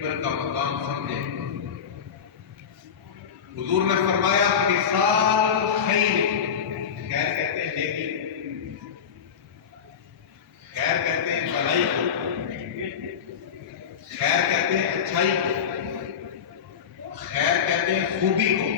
اکبر کا مقام سمجھیں۔ حضور نے فرمایا خصال الخیر، خیر کہتے ہیں نیکی، خیر کہتے ہیں بھلائی کو، خیر کہتے ہیں اچھائی کو، خیر کہتے ہیں خوبی کو۔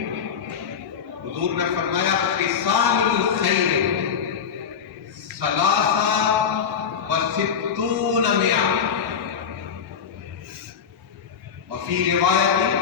حضور نے فرمایا خصال الخیر ثلاثہ وستون مئہ، وفی روایت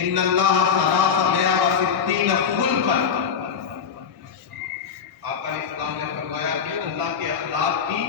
ان اللہ ثلاثہ مئہ وستین خلقا۔ آقا اسلام نے فرمایا کہ اللہ کے اخلاق کی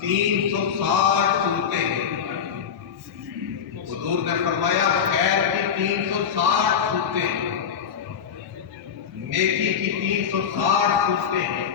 360 صورتیں ہیں۔ حضور نے فرمایا خیر کی 360 صورتیں ہیں، نیکی کی 360 صورتیں ہیں،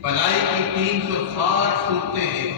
بھلائی کی 360 صورتیں ہیں۔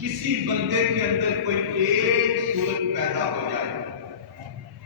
کسی بندے کے اندر کوئی ایک صورت پیدا ہو جائے،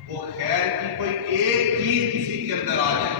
وہ خیر کی کوئی ایک چیز کسی کے اندر آ جائے،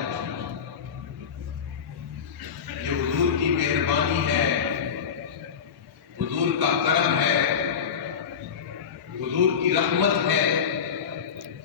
یہ حضور کی مہربانی ہے، حضور کا کرم ہے، حضور کی رحمت ہے۔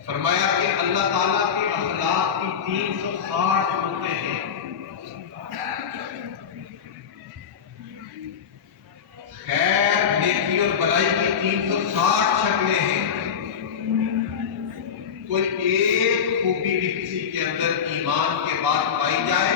فرمایا کہ اللہ تعالیٰ کے اخلاق کی 360 صورتیں ہیں۔ خیر، نیکی اور بھلائی کی 360 شکلیں ہیں۔ کوئی ایک خوبی بھی کسی کے اندر ایمان کے بعد پائی جائے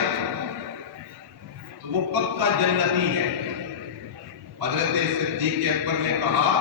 تو وہ پکا جنتی ہے۔ حضرت صدیق اکبر نے کہا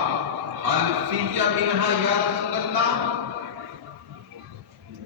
حل فی منہا یا رسول اللہ،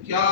کیا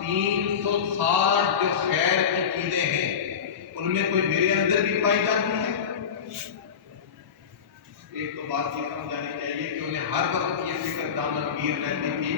360 جو خیر کی چیزیں ہیں ان میں کوئی میرے اندر بھی پائی جاتی ہے؟ ایک تو بات یہ سمجھ جانی چاہیے کہ انہیں ہر وقت یہ فکر دامن گیر رہتی تھی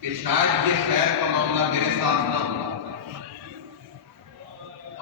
کہ شاید یہ خیر کا معاملہ میرے ساتھ نہ ہو۔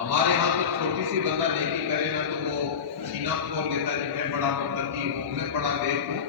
ہمارے ہاں تو چھوٹی سی بندہ نیکی کرے نا تو وہ سینہ کھول دیتا ہے کہ میں بڑا متقی ہوں، میں بڑا نیک ہوں۔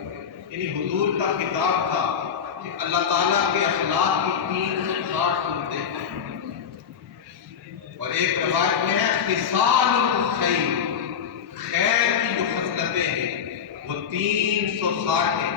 یعنی حضور کا خطاب تھا کہ اللہ تعالیٰ کے اخلاق کی 360 صورتیں ہیں، اور ایک روایت میں ہے خصال الخیر، خیر کی جو خصلتیں ہیں وہ 360 ہیں۔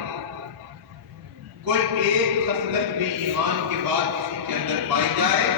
کوئی ایک خصلت بھی ایمان کے بعد کسی کے اندر پائی جائے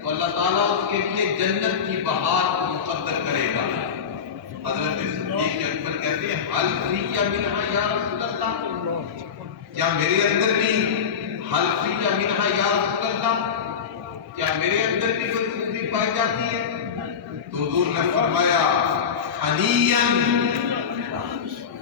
تو اللہ تعالیٰ اس کے لیے جنت کی بہار کو مقدر کرے گا۔ حضرت صدیق اکبر کہتے ہیں حل فی منہا یا رسول اللہ، کیا میرے اندر بھی حل فی منہا یا رسول اللہ، کیا میرے اندر بھی کوئی خوبی پائی جاتی ہے؟ تو حضور نے فرمایا حنیًا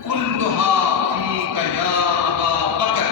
کلھا فیک یا ابا بکر،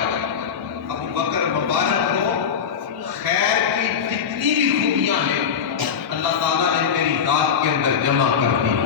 ابو بکر مبارک کو خیر کی جتنی بھی خوبیاں ہیں اللہ تعالیٰ نے تیری ذات کے اندر جمع کر دی۔